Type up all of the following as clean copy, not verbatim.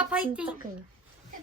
이과 파이팅.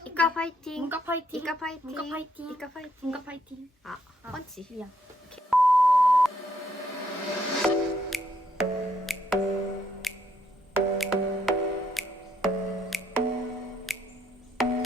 이과 파이팅. 문과 파이팅. 이과 파이팅. 문과 파이팅. 이과 파이팅. 문과 파이팅. 아, 펀치. 미안.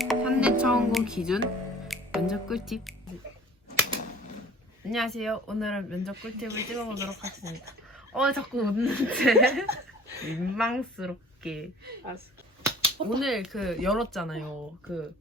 현대차원고 기준 면접 꿀팁. 안녕하세요. 오늘은 면접 꿀팁을 찍어보도록 하겠습니다. 자꾸 웃는데 민망스럽게. 오늘 그 열었잖아요. 그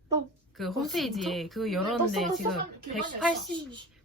홈페이지에 그거 열었는데 지금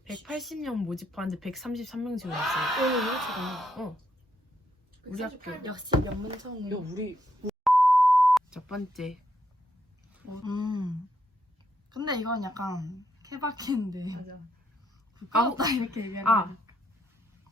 180명 모집하는데 133명 지금 왔어요. 오늘 이렇게 우리 학교. 역시 명문청. 우리 첫 번째. 근데 이건 약간 케바케인데. 맞아. 부끄럽다 이렇게 얘기하는. 아,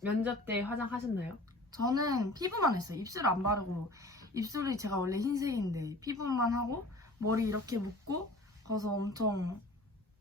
면접 때 화장하셨나요? 저는 피부만 했어요. 입술 안 바르고. 입술이 제가 원래 흰색인데 피부만 하고 머리 이렇게 묶고 가서 엄청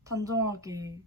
단정하게.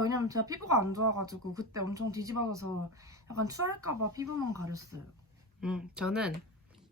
왜냐면 제가 피부가 안 좋아가지고 그때 엄청 뒤집어져서 약간 추할까봐 피부만 가렸어요. 저는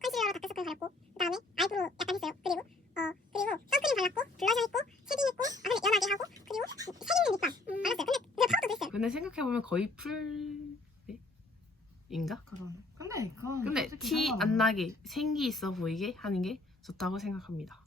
컨실러로 다크서클 발랐고 그다음에 아이브로우 약간 했어요. 그리고 선크림 발랐고 블러셔 했고 쉐딩 했고 연하게 하고 그리고 색 있는 립밤 발랐어요. 근데 파우더도 했어요. 근데 생각해보면 거의 풀인가? 그러네. 근데 그건 근데 솔직히 티 상관없네. 안 나게 생기 있어 보이게 하는 게 좋다고 생각합니다.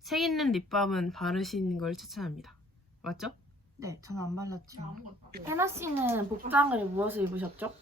색 있는 립밤은 바르시는 걸 추천합니다. 맞죠? 네, 저는 안 발랐죠. 해나 씨는 복장을 무엇을 입으셨죠?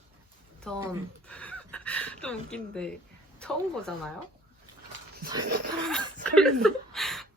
전 좀 웃긴데 처음 보잖아요.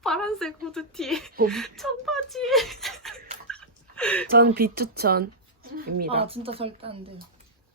파란색 후드티에 청바지. 전 비추천입니다. 아 진짜 절대 안 돼요.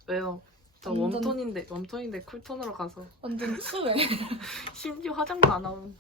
왜요? 저 완전- 웜톤인데 쿨톤으로 가서 완전 추해. 심지어 화장도 안 하고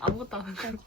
아무것도 안 하고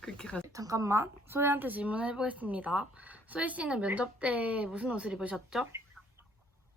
그렇게 가서 잠깐만, 소희한테 질문을 해보겠습니다. 소희 씨는 면접 때 무슨 옷을 입으셨죠?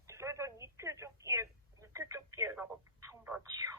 그래서 니트 조끼에다가 청바지요.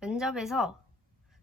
면접에서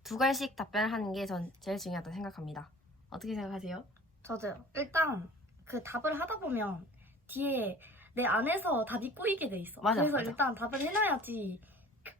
두 갈씩 답변을 하는 게 전 제일 중요하다고 생각합니다. 어떻게 생각하세요? 저도요. 일단 그 답을 하다 보면 뒤에 내 안에서 답이 꼬이게 돼 있어. 맞아, 그래서 맞아. 일단 답을 해놔야지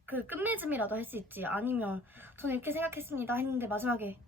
그 끝맺음이라도 할 수 있지. 아니면 저는 이렇게 생각했습니다 했는데 마지막에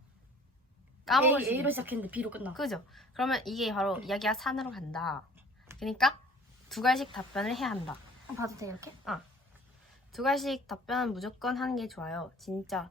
까먹을 수도 A로 있어. 시작했는데 B로 끝나. 그죠? 그러면 이게 바로 이야기가 산으로 간다. 그러니까 두 갈씩 답변을 해야 한다. 봐도 돼 이렇게? 두 갈씩 답변은 무조건 하는 게 좋아요. 진짜.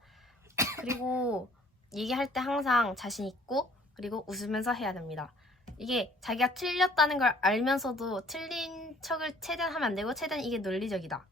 그리고 얘기할 때 항상 자신 있고 그리고 웃으면서 해야 됩니다. 이게 자기가 틀렸다는 걸 알면서도 틀린 척을 최대한 하면 안 되고 최대한 이게 논리적이다.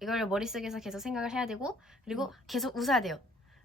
이걸 머릿속에서 계속 생각을 해야 되고 그리고 계속 웃어야 돼요.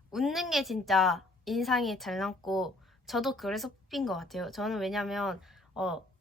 웃는 게 진짜 인상이 잘 남고 저도 그래서 뽑힌 것 같아요. 저는 왜냐면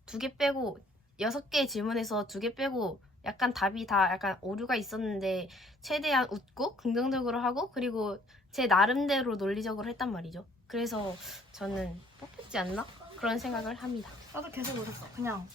2개 빼고 6개의 질문에서 2개 빼고 약간 답이 다 약간 오류가 있었는데 최대한 웃고 긍정적으로 하고 그리고 제 나름대로 논리적으로 했단 말이죠. 그래서 저는 뽑혔지 않나? 그런 생각을 합니다. 나도 계속 웃었어. 그냥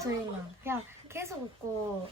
저희는 그냥 계속 웃고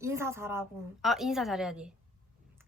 인사 잘하고. 인사 잘해야 돼.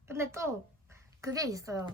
근데 또 그게 있어요.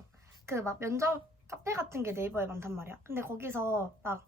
그 막 면접 카페 같은 게 네이버에 많단 말이야. 근데 거기서 막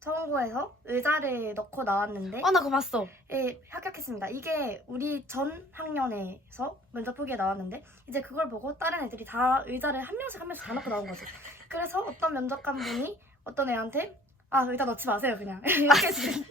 청구해서 의자를 넣고 나왔는데 나 그거 봤어. 예, 합격했습니다. 이게 우리 전 학년에서 면접 후기에 나왔는데 이제 그걸 보고 다른 애들이 다 의자를 한 명씩 다 넣고 나온 거지. 그래서 어떤 면접관분이 어떤 애한테 의자 넣지 마세요 그냥 이렇게 했지.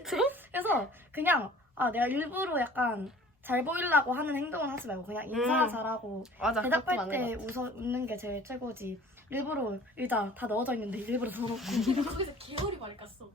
그래서 그냥 내가 일부러 약간 잘 보이려고 하는 행동은 하지 말고 그냥 인사 잘하고 맞아. 대답할 때 웃는 게 제일 최고지. 일부러 의자 다 넣어져 있는데 일부러 더 넣고. 거기서 개월이 말이 갔어.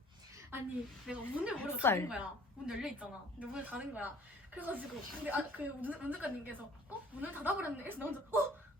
아니 내가 문을 모르고 햇살. 닫은 거야. 문 열려 있잖아. 근데 문을 닫은 거야. 그래가지고 근데 그 문작가님께서 문을 닫아버렸네. 그래서 나 혼자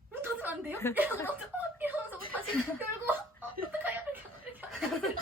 문 닫으면 안 돼요? 이러면서 문 다시 열고 어떡해요? 이렇게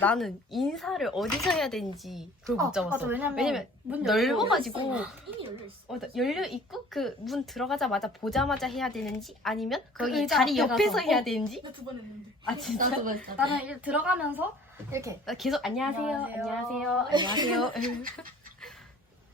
나는 인사를 어디서 해야 되는지 그걸 못 잡았어. 맞아. 왜냐면 문 넓어가지고 이미 열려 있어. 열려 있고 그 문 들어가자마자 보자마자 해야 되는지 아니면 거기 의자 자리 앞에 옆에서 가서. 해야 되는지. 나 2번 했는데. 진짜? 나는 들어가면서 이렇게 나 계속 안녕하세요. 안녕하세요.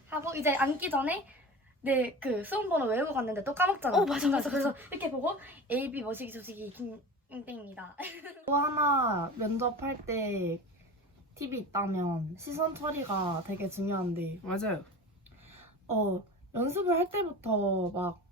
하고 이제 앉기 전에 내 그 수험번호 외우고 갔는데 또 까먹잖아. 맞아. 그래서 이렇게 보고 A, B 뭐시기 조시기 김땡입니다. 또 하나 면접할 때 팁이 있다면 시선 처리가 되게 중요한데 맞아요. 연습을 할 때부터 막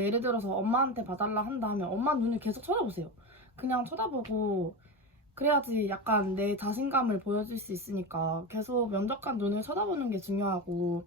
예를 들어서 엄마한테 봐달라 한다 하면 엄마 눈을 계속 쳐다보세요. 그냥 쳐다보고 그래야지 약간 내 자신감을 보여줄 수 있으니까 계속 면접관 눈을 쳐다보는 게 중요하고.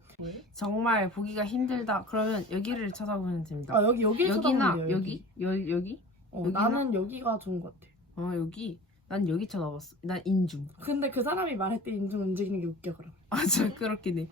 정말 보기가 힘들다. 그러면 여기를 쳐다보면 됩니다. 여기를 여기나 쳐다보면 돼요. 여기? 여기나? 나는 여기가 좋은 것 같아. 여기. 난 여기 쳐다봤어. 난 인중. 근데 그 사람이 말할 때 인중 움직이는 게 웃겨 그럼. 맞아, 그렇긴 해.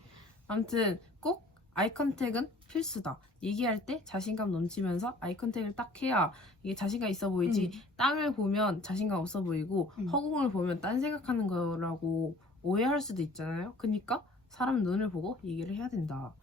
아무튼 꼭 아이 컨택은 필수다. 얘기할 때 자신감 넘치면서 아이 컨택을 딱 해야 이게 자신감 있어 보이지. 땅을 보면 자신감 없어 보이고 허공을 보면 딴 생각하는 거라고 오해할 수도 있잖아요. 그러니까 사람 눈을 보고 얘기를 해야 된다.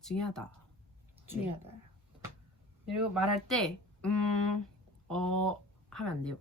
중요하다. 중요하다. 그리고 말할 때 하면 안 돼요.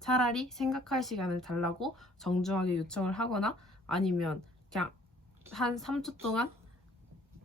차라리 생각할 시간을 달라고 정중하게 요청을 하거나 아니면 그냥 한 3초 동안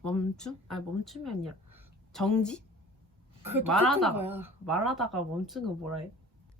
멈춤이 아니라 정지? 그게 똑같은 말하다가 거야. 말하다가 멈춘 거 뭐라 해?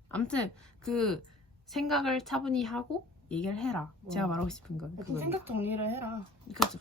아무튼 그 생각을 차분히 하고 얘기를 해라. 제가 말하고 싶은 건 좀 그거예요. 생각 정리를 해라. 그죠.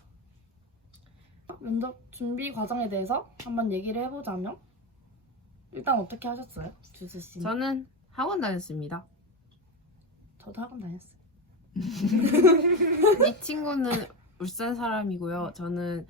면접 준비 과정에 대해서 한번 얘기를 해보자면 일단 어떻게 하셨어요? 주수 씨. 저는 학원 다녔습니다. 저도 학원 다녔어요. 이 친구는 울산 사람이고요. 저는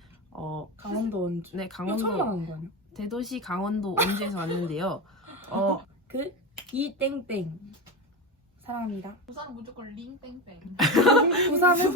강원도 원주. 네, 이거 처음 강원도 말하는 거 아니야? 대도시 강원도 원주에서 왔는데요. 그 이땡땡 사랑합니다. 부산은 무조건 링땡땡. 부산은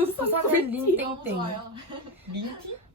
링땡땡. 너무 좋아요.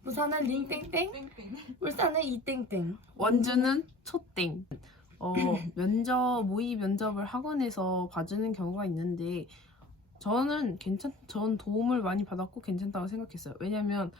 부산은 링땡땡. 땡땡. 울산은 이땡땡. 원주는 초땡. 모의 면접을 학원에서 봐주는 경우가 있는데 전 도움을 많이 받았고 괜찮다고 생각했어요. 왜냐면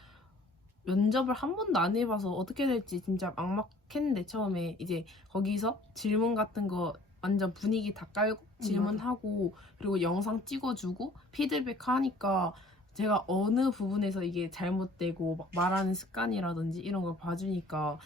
면접을 한 번도 안 해봐서 어떻게 될지 진짜 막막했는데 처음에 이제 거기서 질문 같은 거 완전 분위기 다 깔고 질문하고 그리고 영상 찍어주고 피드백 하니까 제가 어느 부분에서 이게 잘못되고 막 말하는 습관이라든지 이런 걸 봐주니까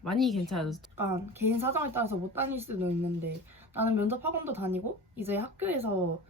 많이 괜찮아졌어요. 약간 개인 사정에 따라서 못 다닐 수도 있는데 나는 면접 학원도 다니고 이제 학교에서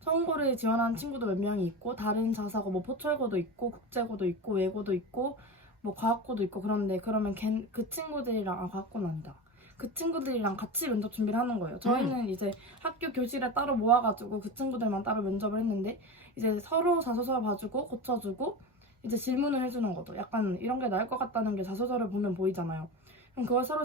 청고를 지원하는 친구도 몇 명이 있고 다른 자사고 뭐 포철고도 있고 국제고도 있고 외고도 있고 뭐 과학고도 있고 그런데 그러면 그 친구들이랑 과학고는 아니다. 그 친구들이랑 같이 면접 준비를 하는 거예요. 저희는 이제 학교 교실에 따로 모아가지고 그 친구들만 따로 면접을 했는데 이제 서로 자소서 봐주고 고쳐주고 이제 질문을 해주는 거죠. 약간 이런 게 나을 것 같다는 게 자소서를 보면 보이잖아요. 그럼 그걸 서로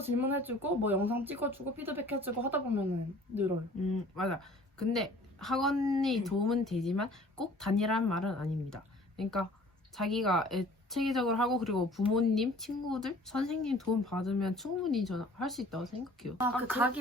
질문해주고 뭐 영상 찍어주고 피드백해주고 하다 보면은 늘어요. 맞아. 근데 학원이 도움은 되지만 꼭 다니란 말은 아닙니다. 그러니까 자기가 체계적으로 하고 그리고 부모님, 친구들, 선생님 도움 받으면 충분히 저는 할 수 있다고 생각해요.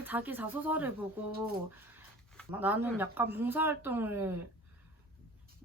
자기 자소서를 보고 나는 약간 봉사활동을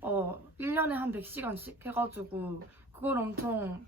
1년에 한 100시간씩 해가지고 그걸 엄청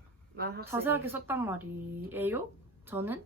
자세하게 썼단 말이에요. 저는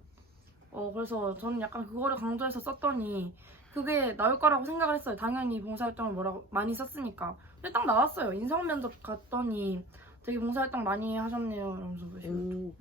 그래서 저는 약간 그거를 강조해서 썼더니 그게 나올 거라고 생각을 했어요. 당연히 봉사활동을 많이 썼으니까. 근데 딱 나왔어요. 인성 면접 갔더니 되게 봉사활동 많이 하셨네요. 이러면서 보시면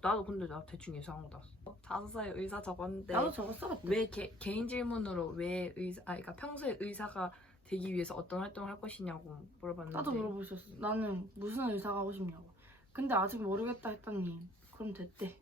나도 근데 나 대충 예상한 거 나왔어. 자소서에 의사 적었는데 나도 적었어. 왜 개인 질문으로 왜 그러니까 평소에 의사가 되기 위해서 어떤 활동을 할 것이냐고 물어봤는데 나도 물어보셨어. 나는 무슨 의사가 하고 싶냐고. 근데 아직 모르겠다 했더니 그럼 됐대.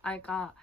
그러니까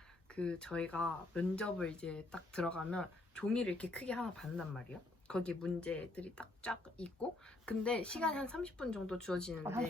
저희가 면접을 이제 딱 들어가면 종이를 이렇게 크게 하나 받는단 말이에요. 거기에 문제들이 딱 쫙 있고 근데 시간이 한 30분 정도 주어지는데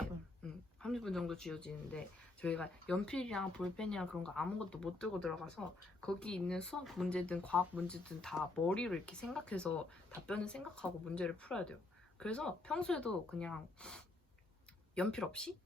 30분 정도 주어지는데 저희가 연필이랑 볼펜이랑 그런 거 아무것도 못 들고 들어가서 거기 있는 수학 문제든 과학 문제든 다 머리로 이렇게 생각해서 답변을 생각하고 문제를 풀어야 돼요. 그래서 평소에도 그냥 연필 없이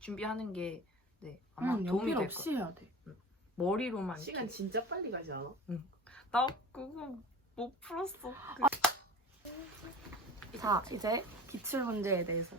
준비하는 게 아마 도움이 연필 될 없이 거예요. 해야 돼. 머리로만 시간 이렇게. 진짜 빨리 가지 않아? 나 그거 못 풀었어. 자, 이제 기출문제에 대해서.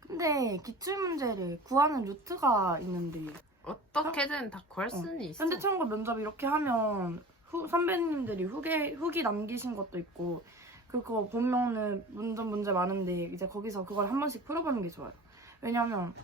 근데 기출문제를 구하는 루트가 있는데 어떻게든 다 구할 수는 있어. 현대창고 면접 이렇게 하면 선배님들이 후기 남기신 것도 있고 그거 보면은 문제 많은데 이제 거기서 그걸 한 번씩 풀어보는 게 좋아요. 왜냐면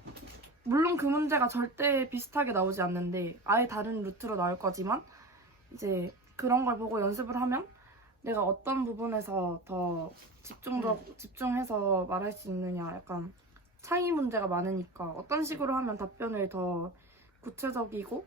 물론 그 문제가 절대 비슷하게 나오지 않는데 아예 다른 루트로 나올 거지만 이제 그런 걸 보고 연습을 하면 내가 어떤 부분에서 더 집중해서 말할 수 있느냐 약간 차이 문제가 많으니까 어떤 식으로 하면 답변을 더 구체적이고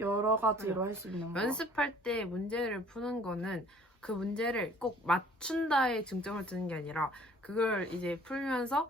여러 가지로 할 수 있는 거. 연습할 때 문제를 푸는 거는 그 문제를 꼭 맞춘다에 중점을 두는 게 아니라 그걸 이제 풀면서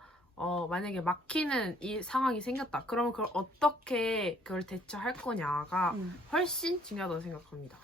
만약에 막히는 이 상황이 생겼다. 그러면 그걸 어떻게 그걸 대처할 거냐가 훨씬 중요하다고 생각합니다.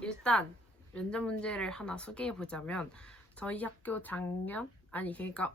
일단 면접 문제를 하나 소개해 보자면 저희 학교 그러니까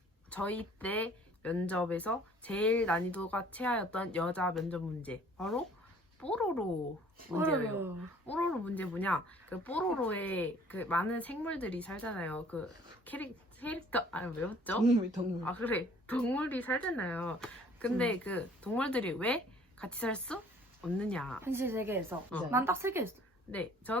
저희 때 면접에서 제일 난이도가 최하였던 여자 면접 문제 바로 뽀로로 문제예요. 뽀로로 문제 뭐냐? 그 뽀로로에 그 많은 생물들이 살잖아요. 그 캐릭터 왜 웃죠? 동물. 아 그래 동물이 살잖아요. 근데 그 동물들이 왜 같이 살 수 없느냐? 현실 세계에서 어. 난 딱 3개 했어. 네, 저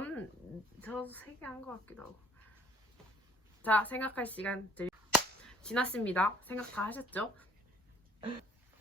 3개 한 것 같기도 하고. 자, 생각할 시간 지났습니다. 생각 다 하셨죠?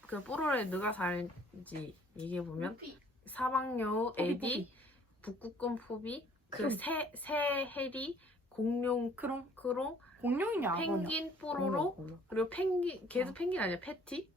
그 뽀로로에 누가 사는지 얘기해 보면 사막여우, 에디, 북극곰 포비, 그 새 해리, 공룡 크롱, 공룡이냐 악어냐? 펭귄 뽀로로, 그리고 펭귄 걔도 펭귄 아니야? 패티?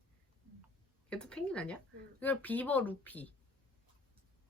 걔도 펭귄 아니야? 그리고 비버 루피.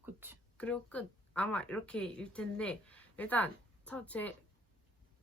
그치. 그리고 끝. 아마 이렇게일 텐데 일단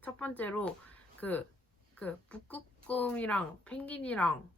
첫 번째로 그 북극곰이랑 펭귄이랑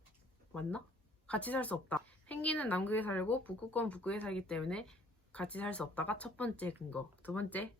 맞나? 같이 살 수 없다. 펭귄은 남극에 살고 북극곰은 북극에 살기 때문에 같이 살 수 없다가 첫 번째 근거. 두 번째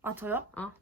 아 저요? 어.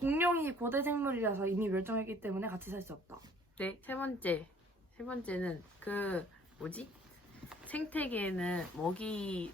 공룡이 고대 생물이라서 이미 멸종했기 때문에 같이 살 수 없다. 네, 세 번째는 그 뭐지? 생태계에는 먹이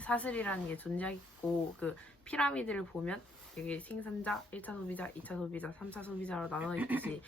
사슬이라는 게 존재하고 그 피라미드를 보면 여기 생산자, 1차 소비자, 2차 소비자, 3차 소비자로 나눠 있듯이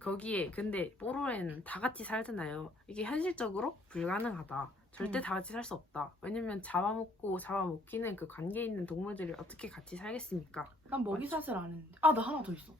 거기에 근데 뽀로로에는 다 같이 살잖아요. 이게 현실적으로 불가능하다. 절대 다 같이 살 수 없다. 왜냐면 잡아먹기는 그 관계에 있는 동물들이 어떻게 같이 살겠습니까? 난 먹이사슬 안 했는데. 아 나 하나 더 있어.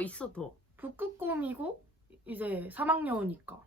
있어 더. 북극곰이고 이제 사막여우니까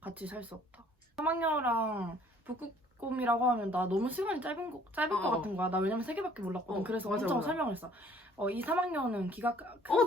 같이 살 수 없다. 사막여우랑 북극곰이라고 하면 나 너무 시간이 짧을 것 같은 거야. 나 왜냐면 3개밖에 몰랐거든. 그래서 맞아, 엄청 맞아. 설명을 했어. 이 사막여우는 기가 큰 나도,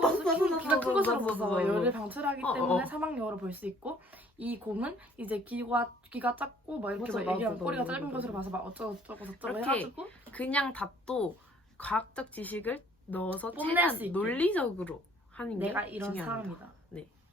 것으로서 나도. 열을 방출하기 때문에 사막여우로 볼 수 있고 이 곰은 이제 귀가 작고 막 이렇게 맞아, 막 얘기하면 나도, 꼬리가 나도, 짧은 나도. 것으로 봐서 막 어쩌고 저쩌고 이렇게 해가지고 그냥 답도 과학적 지식을 넣어서 뽐낼 최대한 수 있게. 논리적으로 하는 게 내가 이런 중요합니다. 사람이다.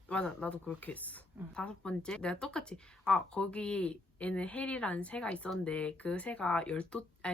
맞아, 나도 그렇게 했어. 응. 5번째, 내가 똑같이 거기에는 헬이라는 새가 있었는데 그 새가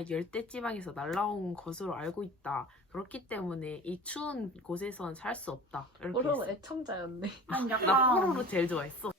열대 지방에서 날라온 것으로 알고 있다. 그렇기 때문에 이 추운 곳에선 살 수 없다. 이렇게 뽀로로 했어. 애청자였네. 난 약간 나 뽀로로 제일 좋아했어.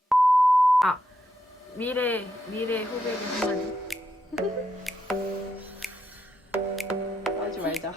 미래 후배를 한마디. 하지 말자.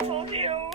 어서 오세요.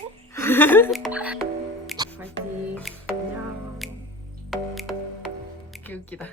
파이팅. 안녕. 개웃기다.